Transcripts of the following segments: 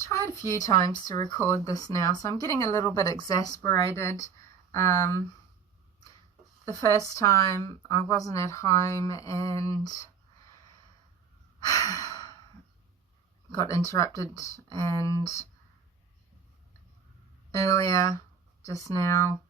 tried a few times to record this now, so I'm getting a little bit exasperated. The first time I wasn't at home and got interrupted, and earlier, just now,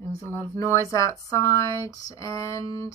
there was a lot of noise outside, and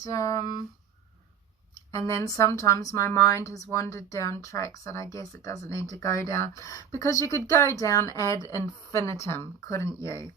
then sometimes my mind has wandered down tracks that I guess it doesn't need to go down, because you could go down ad infinitum, couldn't you,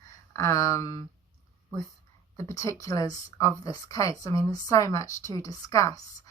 with the particulars of this case. I mean, there's so much to discuss,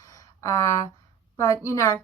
but you know,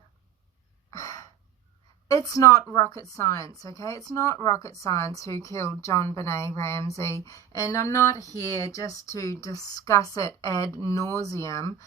it's not rocket science, okay? It's not rocket science who killed JonBenet Ramsey, and I'm not here just to discuss it ad nauseum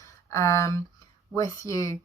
with you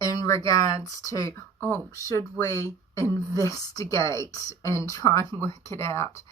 in regards to, oh, should we investigate and try and work it out?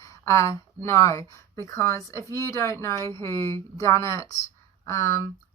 No, because if you don't know who done it,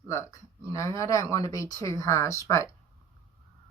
look, you know, I don't want to be too harsh, but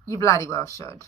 you bloody well should.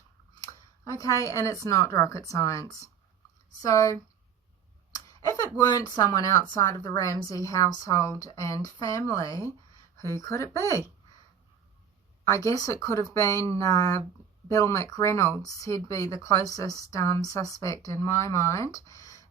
Okay, and it's not rocket science. So, if it weren't someone outside of the Ramsey household and family, who could it be? I guess it could have been Bill McReynolds. He'd be the closest suspect in my mind.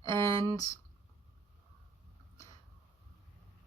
And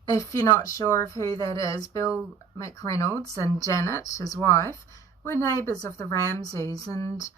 if you're not sure of who that is, Bill McReynolds and Janet, his wife, were neighbours of the Ramseys, and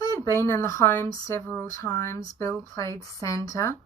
they had been in the home several times. Bill played Santa,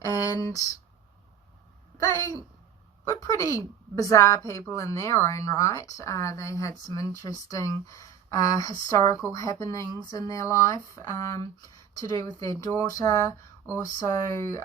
and they were pretty bizarre people in their own right. They had some interesting historical happenings in their life to do with their daughter. Also,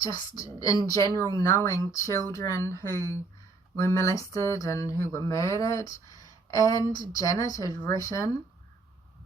just in general knowing children who were molested and who were murdered. And Janet had written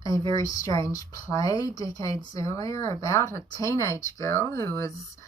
a very strange play decades earlier about a teenage girl who was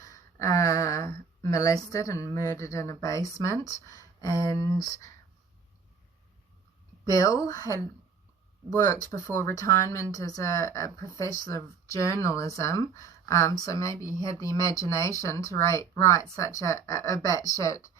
molested and murdered in a basement. And Bill had worked before retirement as a professor of journalism, so maybe he had the imagination to write such a batshit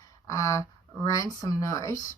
ransom note.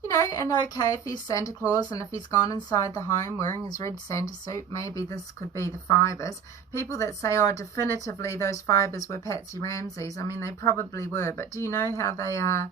You know, and okay, if he's Santa Claus and if he's gone inside the home wearing his red Santa suit, maybe this could be the fibres. People that say, oh, definitively those fibres were Patsy Ramsey's, I mean, they probably were, but do you know how they are,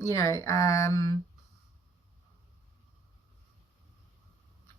you know,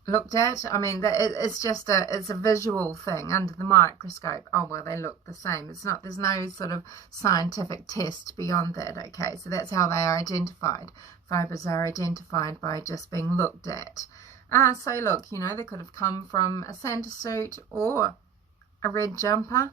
looked at? I mean, it's just it's a visual thing under the microscope. Oh, well, they look the same. It's not, there's no sort of scientific test beyond that. Okay, so that's how they are identified. Fibres are identified by just being looked at. So look, you know, they could have come from a Santa suit or a red jumper,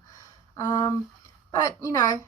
but you know,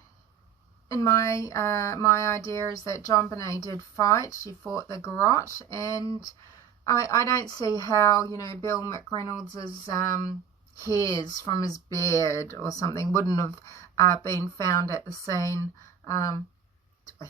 in my my idea is that JonBenet did fight. She fought the garrote, and I don't see how, you know, Bill McReynolds' hairs from his beard or something wouldn't have been found at the scene. I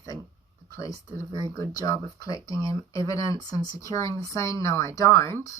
think the police did a very good job of collecting evidence and securing the scene. No, I don't.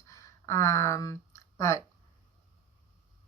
But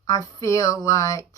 I feel like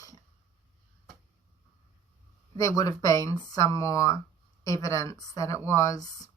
there would have been some more evidence that it was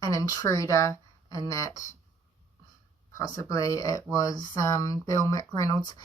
an intruder, and that possibly it was Bill McReynolds.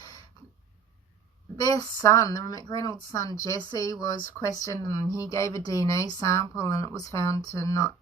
Their son, the McReynolds' son Jesse, was questioned, and he gave a DNA sample and it was found to not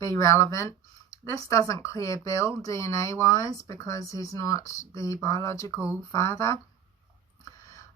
be relevant. This doesn't clear Bill DNA wise, because he's not the biological father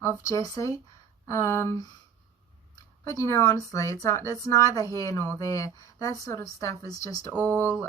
of Jesse. But, you know, honestly, it's neither here nor there. That sort of stuff is just all,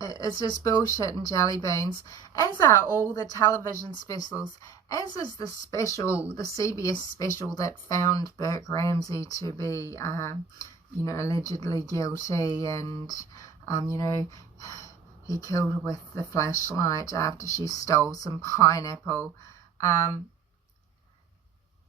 it's just bullshit and jelly beans, as are all the television specials, as is the special, the CBS special that found Burke Ramsey to be, you know, allegedly guilty, and, you know, he killed her with the flashlight after she stole some pineapple.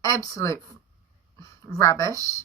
Absolute rubbish.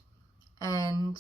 And,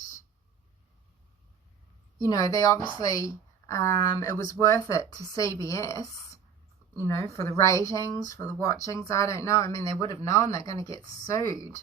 you know, they obviously, it was worth it to CBS, you know, for the ratings, for the watchings. I don't know. I mean, they would have known they're going to get sued.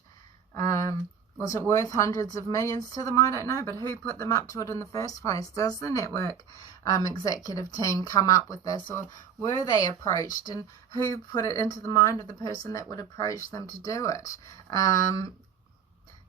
Was it worth hundreds of millions to them? I don't know. But who put them up to it in the first place? Does the network executive team come up with this, or were they approached? And who put it into the mind of the person that would approach them to do it?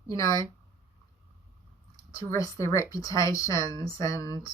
You know, to risk their reputations and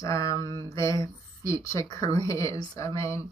their future careers. I mean,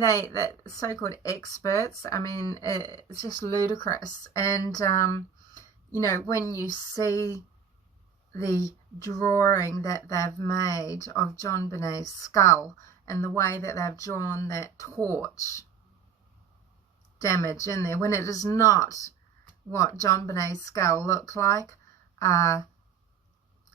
that so-called experts, I mean, it's just ludicrous. And, you know, when you see the drawing that they've made of JonBenèt's skull and the way that they've drawn that torch damage in there, when it is not what JonBenèt's skull looked like,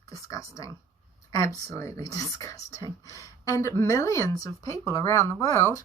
disgusting. Absolutely disgusting. And millions of people around the world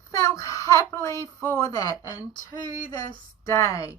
fell happily for that. And to this day,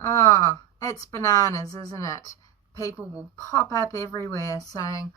oh, it's bananas, isn't it? People will pop up everywhere saying,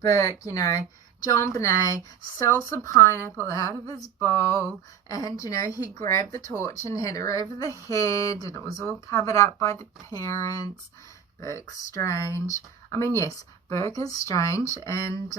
Burke, you know, JonBenet stole some pineapple out of his bowl, and, you know, he grabbed the torch and hit her over the head, and it was all covered up by the parents. Burke's strange. I mean, yes, Burke is strange, and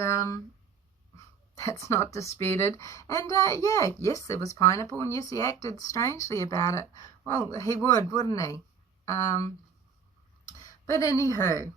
that's not disputed. And yeah, yes, there was pineapple, and yes, he acted strangely about it. Well, he would, wouldn't he? But anywho,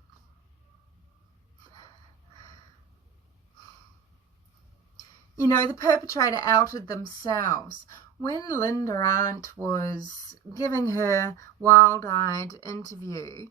you know, the perpetrator outed themselves. When Linda Arndt was giving her wild-eyed interview,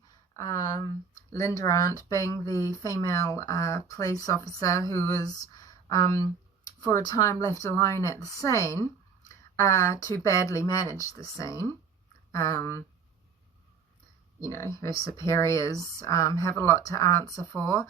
Linda Arndt being the female police officer who was for a time left alone at the scene to badly manage the scene. You know, her superiors have a lot to answer for.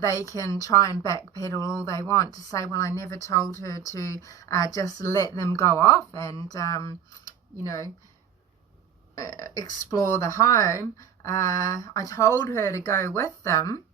They can try and backpedal all they want to say, well, I never told her to just let them go off and, you know, explore the home. I told her to go with them.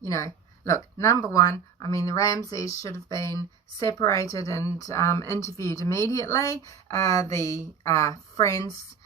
You know, look, number one, I mean, the Ramseys should have been separated and interviewed immediately. The friends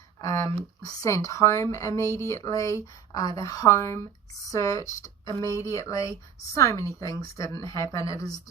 sent home immediately. The home searched immediately. So many things didn't happen. It is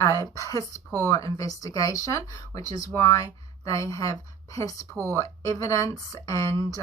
a piss poor investigation, which is why they have piss poor evidence, and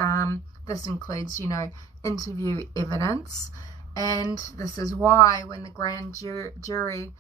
this includes, you know, interview evidence. And this is why when the grand jury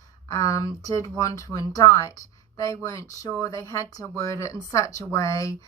did want to indict, they weren't sure. They had to word it in such a way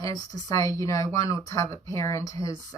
as to say, you know, one or t'other parent has,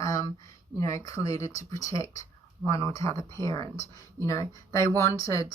you know, colluded to protect one or t'other parent. You know, they wanted,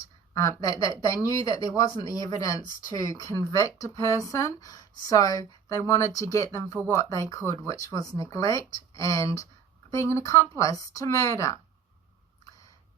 they knew that there wasn't the evidence to convict a person, so they wanted to get them for what they could, which was neglect and being an accomplice to murder.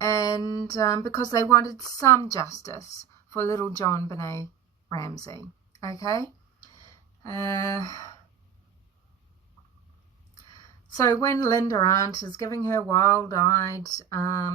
And because they wanted some justice for little JonBenet Ramsey. Okay? So when Linda Arndt is giving her wild-eyed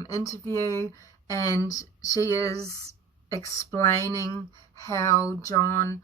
interview, and she is explaining how John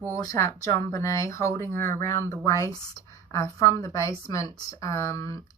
brought up JonBenet, holding her around the waist from the basement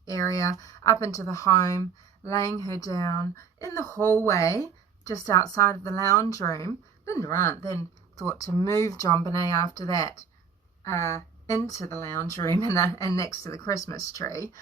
area up into the home, laying her down in the hallway just outside of the lounge room. Linda Arndt then thought to move JonBenet after that into the lounge room and next to the Christmas tree.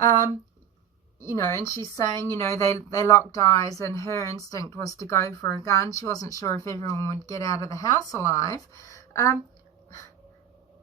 You know, and she's saying, you know, they locked eyes, and her instinct was to go for a gun. She wasn't sure if everyone would get out of the house alive.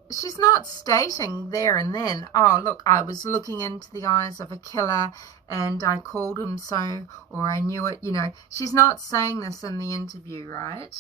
She's not stating there and then, oh, look, I was looking into the eyes of a killer and I called him so, or I knew it. You know, she's not saying this in the interview, right?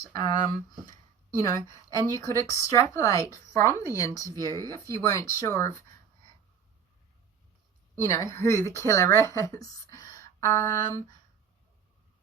You know, and you could extrapolate from the interview if you weren't sure of, you know, who the killer is.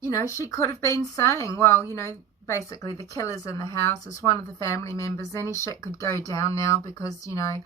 You know, she could have been saying, well, you know, basically the killer's in the house. It's one of the family members. Any shit could go down now because, you know,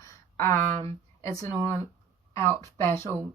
it's an all-out battle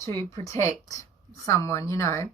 to protect someone, you know.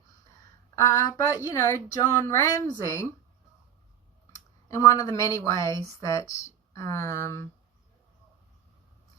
But, you know, John Ramsey, in one of the many ways that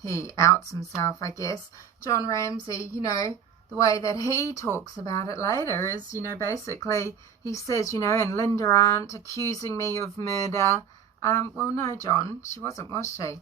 he outs himself, I guess, John Ramsey, you know, the way that he talks about it later is, you know, basically he says, you know, and Linda Arndt accusing me of murder. Well, no, John, she wasn't, was she?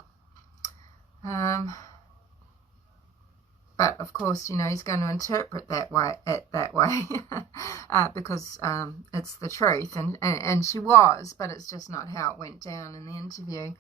But of course, you know, he's going to interpret that way, because it's the truth, and she was, but it's just not how it went down in the interview.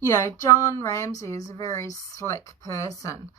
You know, John Ramsey is a very slick person.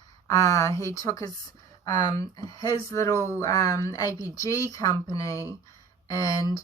He took his little APG company and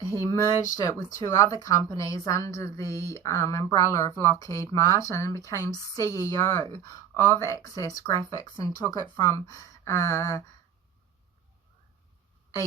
he merged it with 2 other companies under the umbrella of Lockheed Martin and became CEO of Access Graphics, and took it from a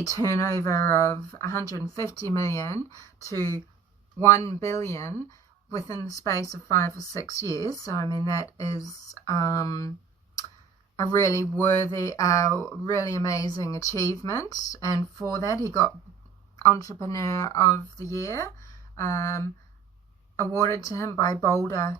turnover of 150 million to 1 billion within the space of 5 or 6 years. So, I mean, that is a really worthy, really amazing achievement. And for that, he got Entrepreneur of the Year awarded to him by Boulder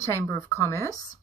Chamber of Commerce.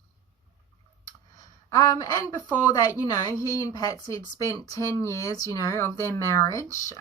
And before that, you know, he and Patsy had spent 10 years, you know, of their marriage,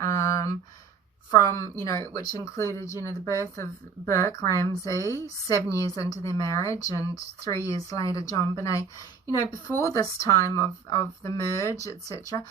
from, you know, which included, you know, the birth of Burke Ramsey 7 years into their marriage, and 3 years later, JonBenet. You know, before this time of the merge, etc.,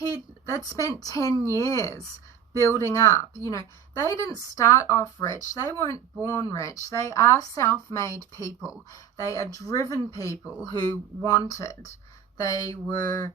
they'd spent 10 years building up. You know, they didn't start off rich. They weren't born rich. They are self-made people. They are driven people who wanted. They were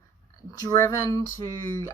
driven to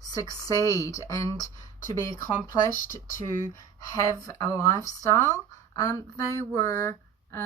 succeed and to be accomplished, to have a lifestyle. They were, you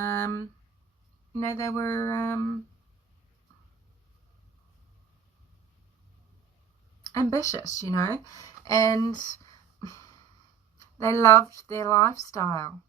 know, they were ambitious, you know, and they loved their lifestyle.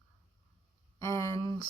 And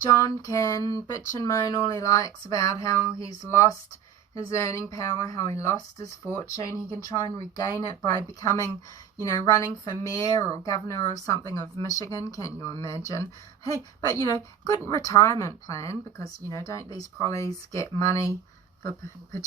John can bitch and moan all he likes about how he's lost his earning power, how he lost his fortune. He can try and regain it by becoming, you know, running for mayor or governor or something of Michigan. Can you imagine? Hey, but, you know, good retirement plan, because, you know, don't these pollies get money for can't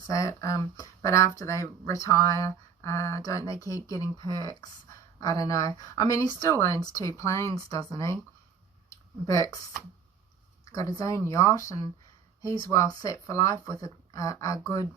say it, but after they retire, don't they keep getting perks? I don't know. I mean, he still owns 2 planes, doesn't he? Burke's got his own yacht, and he's well set for life with a good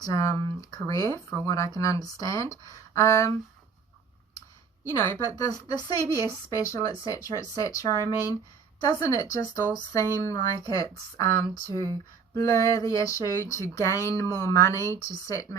career, for what I can understand. You know, but the CBS special, etc., etc., I mean, doesn't it just all seem like it's to blur the issue, to gain more money, to set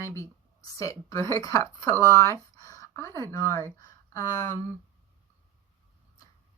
Burke up for life? I don't know.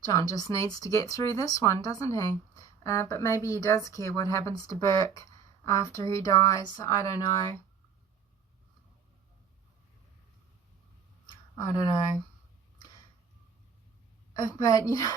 John just needs to get through this one, doesn't he? But maybe he does care what happens to Burke after he dies. I don't know. I don't know. But, you know,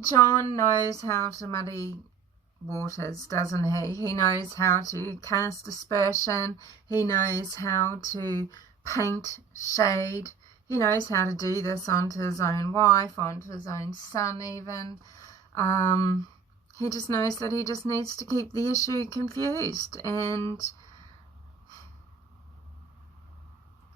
John knows how to muddy waters, doesn't he? He knows how to cast aspersion. He knows how to paint shade. He knows how to do this onto his own wife, onto his own son even. He just knows that he just needs to keep the issue confused. And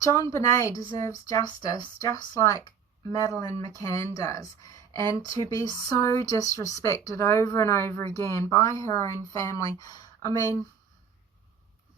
JonBenet deserves justice, just like Madeleine McCann does. And to be so disrespected over and over again by her own family. I mean,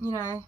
you know,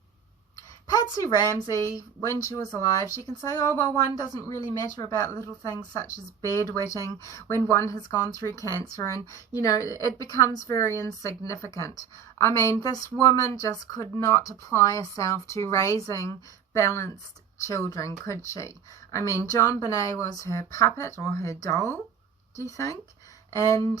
Patsy Ramsey, when she was alive, she can say, oh, well, one doesn't really matter about little things such as bedwetting when one has gone through cancer, and, you know, it becomes very insignificant. I mean, this woman just could not apply herself to raising balanced children, could she? I mean, JonBenet was her puppet or her doll, do you think? And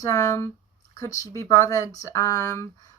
could she be bothered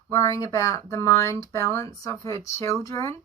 worrying about the mind balance of her children?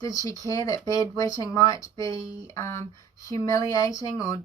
Did she care that bedwetting might be humiliating or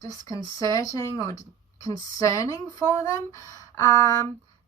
disconcerting or concerning for them?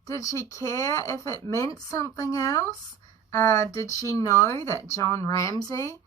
Did she care if it meant something else? Did she know that Jon Ramsey,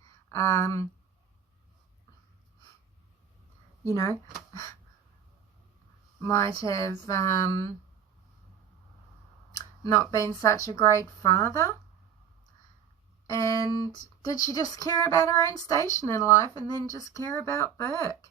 you know, might have not been such a great father? And did she just care about her own station in life and then just care about Burke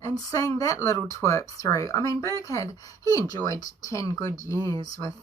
and seeing that little twerp through? I mean, Burke he enjoyed 10 good years with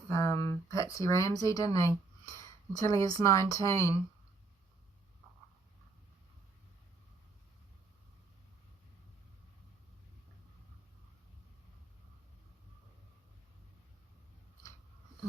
Patsy Ramsey, didn't he? Until he was 19.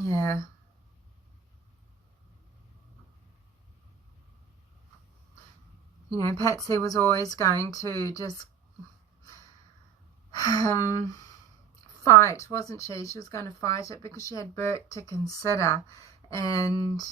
Yeah. You know, Patsy was always going to just fight, wasn't she? She was going to fight it because she had Burke to consider. And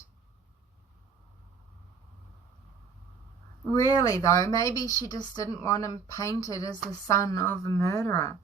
really, though, maybe she just didn't want him painted as the son of a murderer.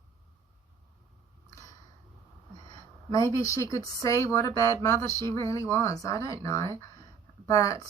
Maybe she could see what a bad mother she really was. I don't know. But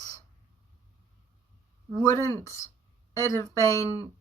wouldn't it have been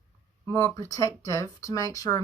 more protective to make sure a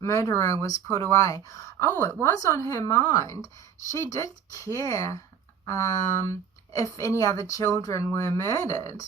murderer was put away? Oh, it was on her mind. She did care if any other children were murdered.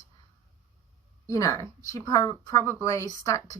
You know, she probably stuck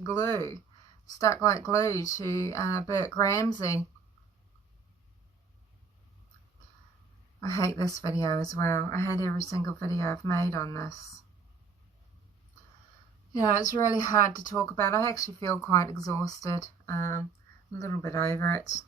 like glue to Burke Ramsey. I hate this video as well. I hate every single video I've made on this. You know, it's really hard to talk about. I actually feel quite exhausted. A little bit over it.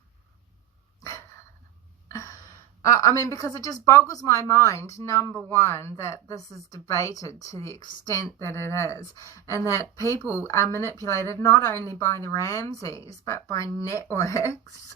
I mean, because it just boggles my mind, number one, that this is debated to the extent that it is, and that people are manipulated not only by the Ramseys, but by networks,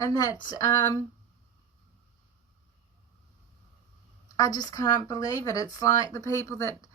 and that I just can't believe it. It's like the people that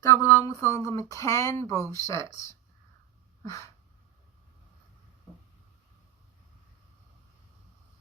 go along with all the McCann bullshit.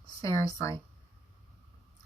Seriously.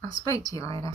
I'll speak to you later.